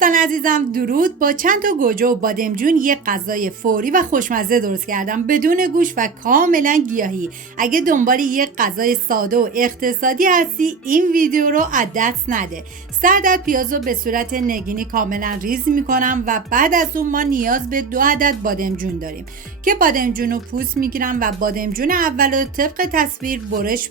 دوستان عزیزم درود. با چند تا گوجه و بادمجون یه غذای فوری و خوشمزه درست کردم بدون گوشت و کاملا گیاهی. اگه دنبال یه غذای ساده و اقتصادی هستی این ویدیو رو از دست نده. 3 عدد پیاز رو به صورت نگینی کاملا ریز میکنم و بعد از اون ما نیاز به 2 عدد بادمجون داریم که بادمجون رو پوست میگیرم و بادمجون اول رو طبق تصویر برش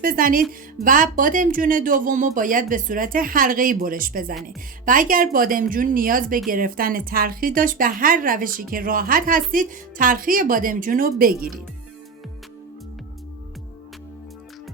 بزنید و بادمجون دوم رو باید به صورت حلقه‌ای برش بزنید و اگر بادمجون نیاز به گرفتن تلخی داشت به هر روشی که راحت هستید تلخی بادمجون رو بگیرید.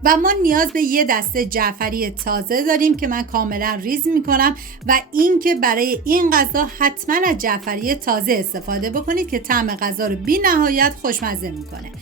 و ما نیاز به یه دسته جعفری تازه داریم که من کاملا ریز میکنم و این که برای این غذا حتما از جعفری تازه استفاده بکنید که طعم غذا رو بی نهایت خوشمزه میکنه.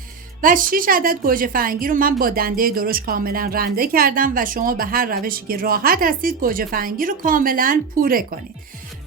و 6 عدد گوجه فرنگی رو من با دنده درشت کاملا رنده کردم و شما به هر روشی که راحت هستید گوجه فرنگی رو کاملا پوره کنید.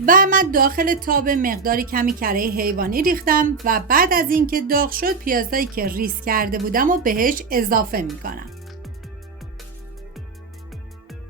و من داخل تاب مقداری کمی کره حیوانی ریختم و بعد از اینکه داغ شد پیازایی که ریز کرده بودم و بهش اضافه میکنم.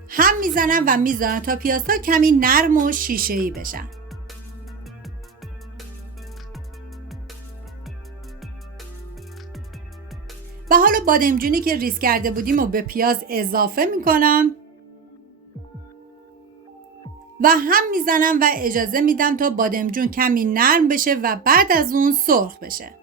هم میزنم و میذارم تا پیازها کمی نرم و شیشه‌ای بشن. و حالا بادمجونی که ریز کرده بودیم و به پیاز اضافه میکنم و هم میزنم و اجازه میدم تا بادمجون کمی نرم بشه و بعد از اون سرخ بشه.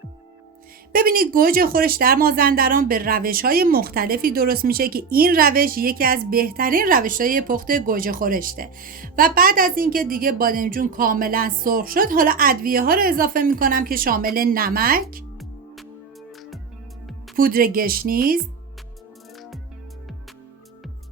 ببینید گوجه خورش در مازندران به روش‌های مختلفی درست میشه که این روش یکی از بهترین روش‌های پخت گوجه خورشته. و بعد از اینکه دیگه بادمجون کاملا سرخ شد حالا ادویه‌ها رو اضافه میکنم که شامل نمک، پودر گشنیز،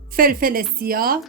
فلفل سیاه،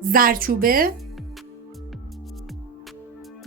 زردچوبه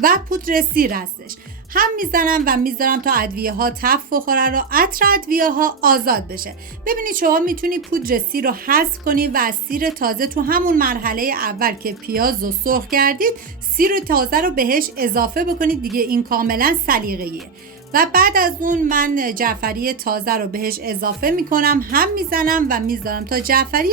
و پودر سیر هستش. هم میزنم و میذارم تا ادویه ها تف بخوره و عطر ادویه ها آزاد بشه. ببینید شما میتونید پودر سیر رو حذف کنید و از سیر تازه تو همون مرحله اول که پیاز رو سرخ کردید سیر تازه رو بهش اضافه بکنید دیگه، این کاملا سلیقه‌ایه. و بعد از اون من جعفری تازه رو بهش اضافه میکنم، هم میزنم و میذارم تا جعفری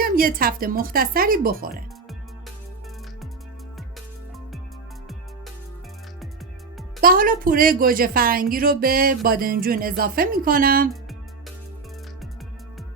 هم یه تفت مختصری بخوره. و حالا پوره گوجه فرنگی رو به بادمجون اضافه میکنم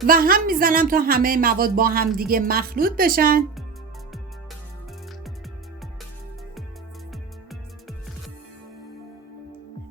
و هم میزنم تا همه مواد با هم دیگه مخلوط بشن.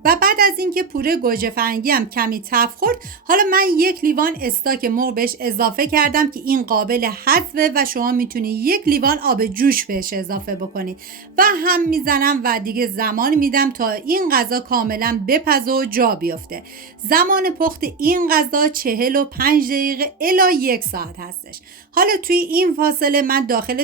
و بعد از اینکه پوره گوجه فرنگی هم کمی تف خورد حالا من 1 لیوان استاک مرغ بهش اضافه کردم که این قابل حذفه و شما میتونید 1 لیوان آب جوش بهش اضافه بکنید و هم میزنم و دیگه زمان میدم تا این غذا کاملا بپزه و جا بیفته. زمان پخت این غذا 45 دقیقه الی 1 ساعت هستش. حالا توی این فاصله من داخل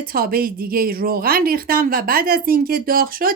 تابه دیگه روغن ریختم و بعد از اینکه داغ شد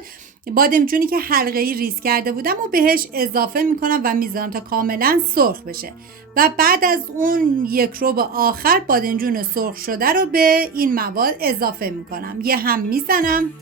بادمجونی که حلقه‌ای ریز کرده بودم و بهش اضافه میکنم و میذارم تا کاملا سرخ بشه. و بعد از اون 1 ربع آخر بادمجون سرخ شده رو به این مواد اضافه میکنم، یه هم میزنم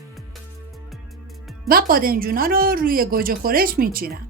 و بادمجونا رو روی گوجه خورش میچینم.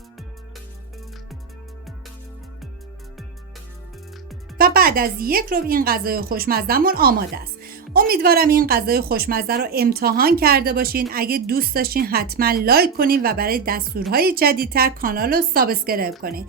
و بعد از 1 ربع این غذای خوشمزه‌مون آماده است. امیدوارم این غذای خوشمزه رو امتحان کرده باشین. اگه دوست داشتین حتما لایک کنین و برای دستورهای جدیدتر کانال رو سابسکرایب کنین.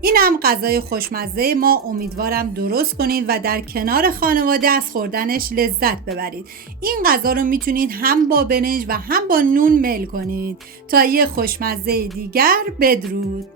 این هم غذای خوشمزه ما، امیدوارم درست کنید و در کنار خانواده از خوردنش لذت ببرید. این غذا رو میتونید هم با برنج و هم با نون میل کنید. تا یه خوشمزه دیگر، بدرود.